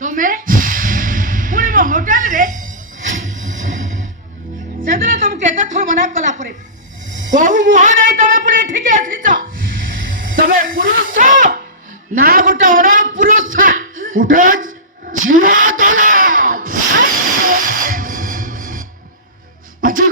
তুমি পুଣି ମୋ ହୋଟେଲରେ ସେଦିନ ତମକୁ ଏତେ ଥର ମନା କଲା ପରେ କୋଉ ମୁହଁ ନାହିଁ ତମେ ପୁଣି ଏଠିକି ଆସିଛ? ତମେ ପୁରୁଷ ନା ଗୋଟେ ଅଣପୁରୁଷ? ଗୋଟେ ଝିଅ ଦଳ ଆଜି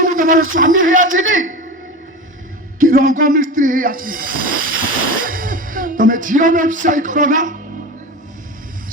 ମୁଁ ତମର ସ୍ୱାମୀ ହେଇ ଆସିନି କି ରଙ୍ଗ ମିସ୍ତ୍ରୀ ହେଇ ଆସିନି। ତମେ ଝିଅ ବ୍ୟବସାୟୀ କର ନା,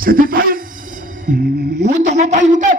ସେଥିପାଇଁ ମୁଁ ତମ ପାଇଁ ଗୋଟେ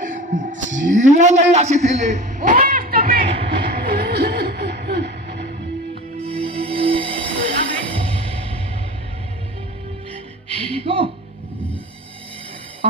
ଝିଅ ନେଇ ଆସିଥିଲି।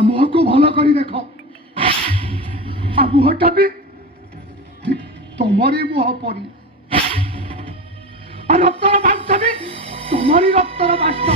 ମୁହଁକୁ ଭଲ କରି ଦେଖ, ଆଉ ମୁହଁଟା ବି ତମରି ମୁହଁ ପରି, ଆଉ ରକ୍ତର ମାଂସ ବି ତମରି ରକ୍ତର ମାଂସ।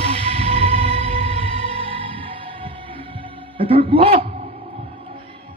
ଏଥର କୁହ,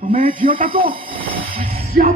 ତମେ ଝିଅଟାକୁ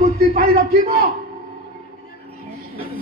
ବୁଦ୍ଧି ପାଇଁ ରଖିବ?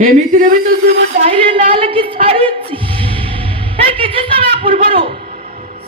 ଏମିତିରେ ବି ତ ସେ ମୋ ଡାଏରୀରେ ନାଁ ଲେଖି ସାରିଛି। ଏ କିଛି ସମୟ ପୂର୍ବରୁ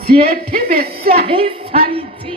ସିଏ ଏଠି ବେଶ୍ୟା ହେଇ ସାରିଛି।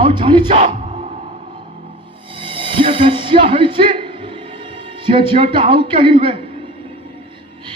ଆଉ ଜାଣିଛ, ଯିଏ ବେଶ୍ୟା ହେଇଛି ସେ ଝିଅଟା ଆଉ କେହି ନୁହେଁ,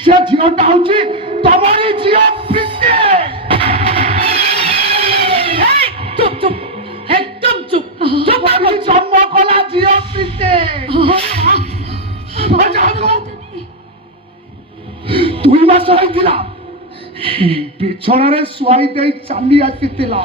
ସେ ଝିଅଟା ହଉଛି ତମରି ଝିଅ ପ୍ରୀତି। ଚୁପ୍ ଚୁପ୍, একদম চুপ। জন্ম কলা ঝিଅ প্ରୀতি। ଦୁଇ ମାସ ହେଇଥିଲା ବିଛଣାରେ ଶୁଆଇ ଦେଇ ଚାଲି ଆସିଥିଲା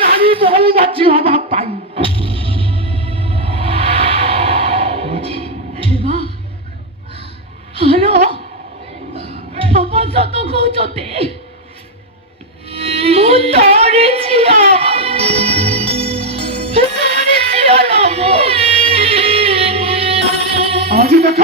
ରାଣୀ ମହୁମାଛି ହବା ପାଇଁ। ହ୍ୟାଲୋ, ଆପଣ ସତ କହୁଛନ୍ତି? ମୁଁ ତୋରି ଝିଅ, ତୋରି ଝିଅ ଲୋ। ଆଜି ଦେଖ,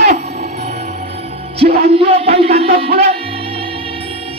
ସେ ଅନ୍ୟ ପାଇଁ ଗାତ ଖୋଳେ,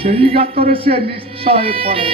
ସେହି ଗାତରେ ସେ ନିଶ୍ଚୟ ପଡ଼େ।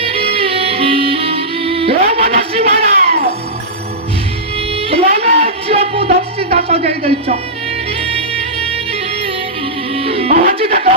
ଝିଅକୁ ଧର୍ଷିତା ସଜେଇ ଦେଇଛ। ଆଜି ଦେଖ,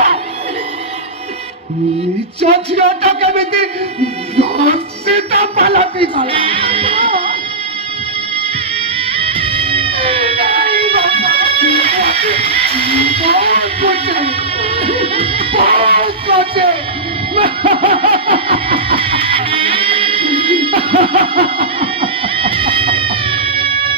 ନିଜ ଝିଅଟା କେମିତି ଧର୍ଷିତା ପାଲଟି ଗଲା।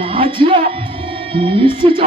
ମା ଝିଅ ମିଶିଛ,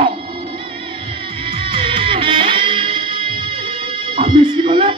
ମିଶିଗଲେ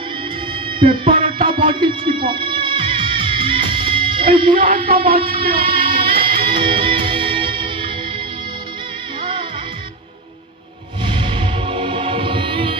ବେପାରଟା ବଢିଯିବ। ଏଇ ନିହାତ ବଞ୍ଚିବ।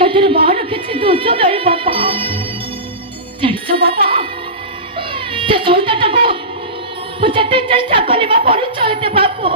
ଏଥିରେ ମୋର କିଛି ଦୋଷ ନାହିଁ ବାପା। ଜାଣିଛ ବାପା, ସେ ସୈତାଟାକୁ ମୁଁ ଯେତେ ଚେଷ୍ଟା କଲି ମୋ ପରିଚୟ ଦେବାକୁ,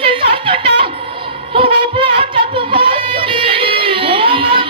ସେ ସୈତାଟା ମୋ ପୁଅଟାକୁ ବନ୍ଦ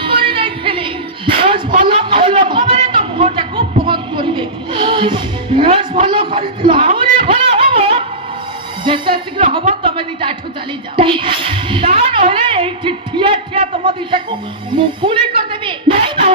କରି ଦେଇଥିଲି। ବେଶ ଭଲ କହିଲ, ଖବରରେ ତ ମୁହଁଟାକୁ ବନ୍ଦ କରି ଦେଇଥିଲି। ବେଶ ଭଲ କରିଥିଲ। ଆହୁରି ଭଲ ହବ, ଯେତେ ଶୀଘ୍ର ହବ ତମେ ଦିଟା ଏଠୁ ଚାଲି ଯାଅ। ତା ନହେଲେ ଏଇଠି ଠିଆ ଠିଆ ତମ ଦିଟାକୁ ମୁଁ ଗୁଳି କରିଦେବି। ନାଇଁ ମା,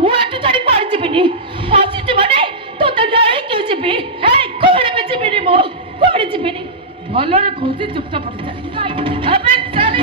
ମୁଁ ଏଠୁ ଛାଡି କୁଆଡେ ଯିବିନି। ଆସିଛି ମାନେ ତୋତେ ନେଇକି ଯିବି। କୁଆଡେ ବି ଯିବିନି, ମୁଁ କୁଆଡେ ଯିବିନି। ଭଲରେ କହୁଛି, ଚୁପଚାପ ଚାଲି ଏବେ ଚାଲି।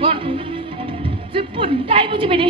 କଣ ଯିବୁନି? ନାଇଁ ମୁଁ ଯିବିନି,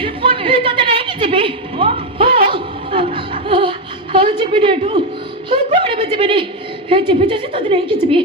ଯିବୁନି, ତୋତେ ନେଇକି ଯିବି। ଯିବିନି ଏଠୁ, କୁଆଡେ ବି ଯିବିନି। ଯିବି ଯଦି ତୋତେ ନେଇକି ଯିବି,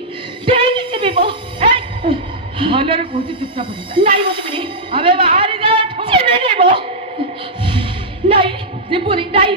ନେଇକି ଯିବି ମୁଁ। ଭଲରେ କହୁଛି, ଚୁପଚାପ ନାଇଁ ମୁଁ ଯିବିନି। ଏବେ ବାହାରି ଯାଅ, ଯିବିନି ମୁଁ। ନାଇଁ ଯିବୁନି, ନାଇଁ।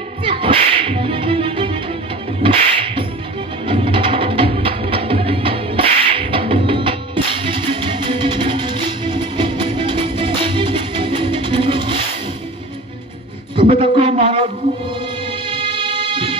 তুমি ତାକୁ ମାରନ୍ତୁ,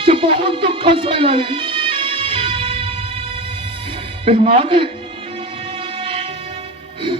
ସେ ବହୁତ ଦୁଃଖ ସହିଲାଣି। ମାନେ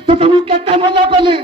ତ ତମକୁ କେତେ ମନା କଲେ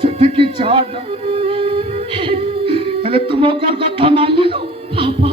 ସେଠିକି ଯାଆନା, ହେଲେ ତୁମ କଥା ମାନିଲ, ବାପା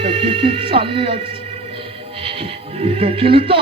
ସେଠିକି ଚାଲି ଆସି। ଦେଖିଲି ତ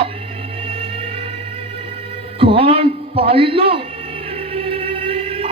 କଣ ପାଇଲୁ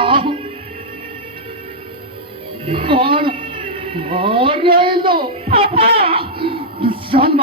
ଆଉ କଣ ହରାଇଲୁ? ଦୁଶାନ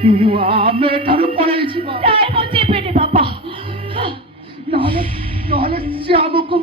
ଆମେ ଏଠାରୁ ପଳେଇଯିବା, ବାପା ନହେଲେ ନହେଲେ ସେ ଆମକୁ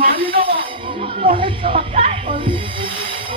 ମାରିଦବ।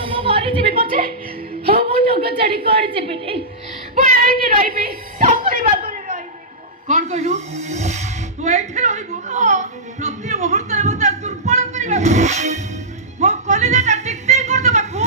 ମୁଁ ମରିଯିବି ପଛେ ମୁଁ ତାଙ୍କ ଛାଡି କୁଆଡେ ଯିବିନି, ମୁଁ ଏଇଠି ରହିବି, ତାଙ୍କରି ପାଖରେ ରହିବି। କଣ କହିଲୁ? ତୁ ଏଇଠି ରହିବୁ ପ୍ରତି ମୁହୂର୍ତ୍ତରେ ମତେ ଦୁର୍ବଳ କରିବାକୁ, ମୋ କଲିଜାଟା ଟିକ୍ ଟିକ୍ କରିଦେବାକୁ।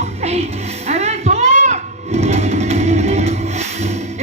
ଆରେ ଶୁଣ,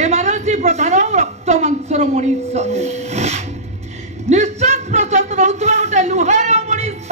ଏମାନେ ହେଉଛି ପ୍ରଧାନ ରକ୍ତ ମାଂସର ମଣିଷ, ନିଶ୍ୱାସ ପ୍ରଶ୍ୱାସ ରହୁଥିବା ଗୋଟେ ଲୁହାର ମଣିଷ,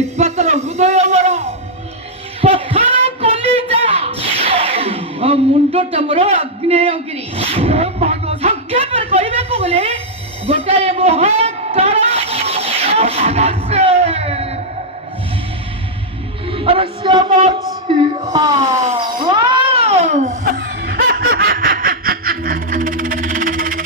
ଇସ୍ପାତର ହୃଦୟ ମୋର, ପଥର କଲିଜା, ମୁଣ୍ଡଟା ମୋର ଆଗ୍ନେୟଗିରି। ସଂକ୍ଷେପରେ କହିବାକୁ ଗଲେ ଗୋଟାଏ ମହାକାଳ। ଆରେ ସେ আমার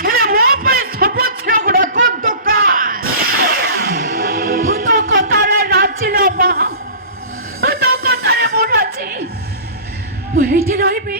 ହେଲେ ମୋ ପାଇଁ ସବୁ ଝିଅ ଗୁଡାକ ଦୋକାନ। ମୁଁ ତୋ କଥାରେ ରାଜି ନବା, ତୋ କଥାରେ ମୁଁ ରାଜି। ମୁଁ ଏଇଠି ରହିବି,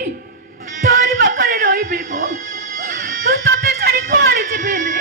ତୋରି ପାଖରେ ରହିବି, ମୁଁ ତତେ ଛାଡି କୁଆଡେ ଯିବିନି।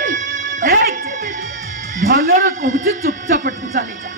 ଭଲରେ କହୁଛି, ଚୁପଚାପ ଏଠୁ ଚାଲିଯା।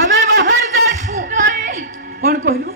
ଆମେ ବାହାରି ଯାଉଛୁ। କଣ କହିଲୁ?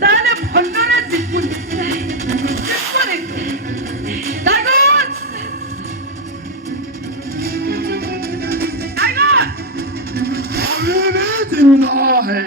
ତାହେଲେ ଭଲରେ ଯିବୁନି, ଯିବୁନି। जिंदा है।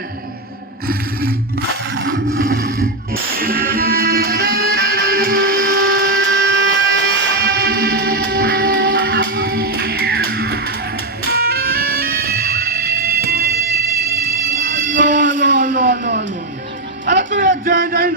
अरे तू यार जाए जाए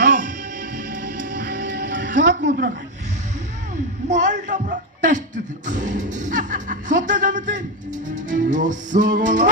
ना क्या कूदरा खाई माल टपरा टेस्ट थे सत्य जमते रसगोला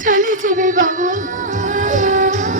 चले चले बाबू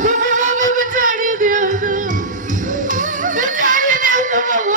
बाबू को छाड़ी दियो तो छाड़ी दियो तो बाबू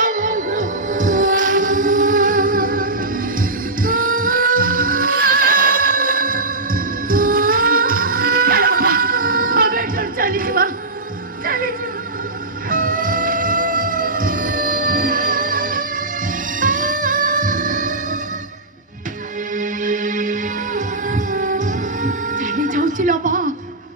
अबे चली जीवा चली जीवा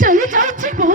चले जाऊँ गो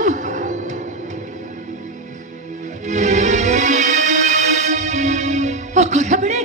अखरा बेड़े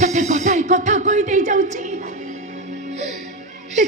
तते गोटाए कथा कही दे जाउची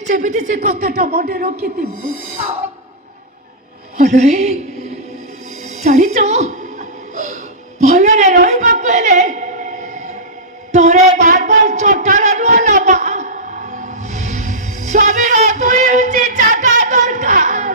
जेमिति से कथाटा मने रखिथिबु अरे जानिच भलरे रहिबाकु हेले तोरे बार बार चोटारा नुआ नबा स्वामी दुई हूँ जगह दरकार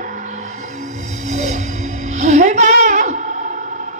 हे बा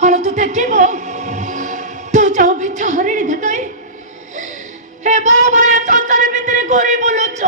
हलो तू देखिब तू जाओ मिठा हरिणी देखई हे बा भया संसार भितर गोरी बुलुच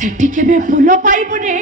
सेठी केबे फूल पाइबुनी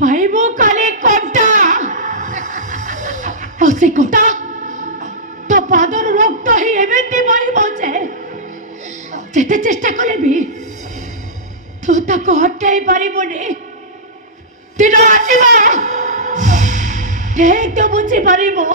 पाइबु खाली कंटा और से कंटा तो ପାଦରୁ ରକ୍ତ ହିଁ ଏମିତି ବହିବ ଯେ ଯେତେ ଚେଷ୍ଟା କଲେ ବି ତୁ ତାକୁ ହଟାଇ ପାରିବୁନି। ଦିନ ଆସିବ ଠିକ ତ ବୁଝିପାରିବୁ।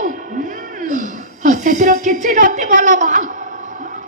ସେଥିର କିଛି ନଥିବ ଲୋ ମା।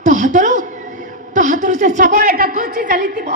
ତୋ ହାତରୁ ସେ ସମୟଟା ଘୁଞ୍ଚି ଚାଲିଥିବ।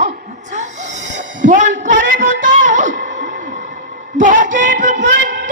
ଭୁଲ କରିବୁ ତ ବଜେଇବୁ ବୃତ୍ତ।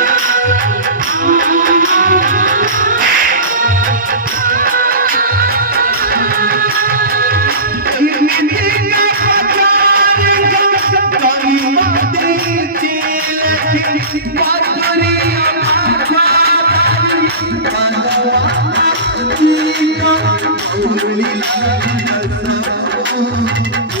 Thank you.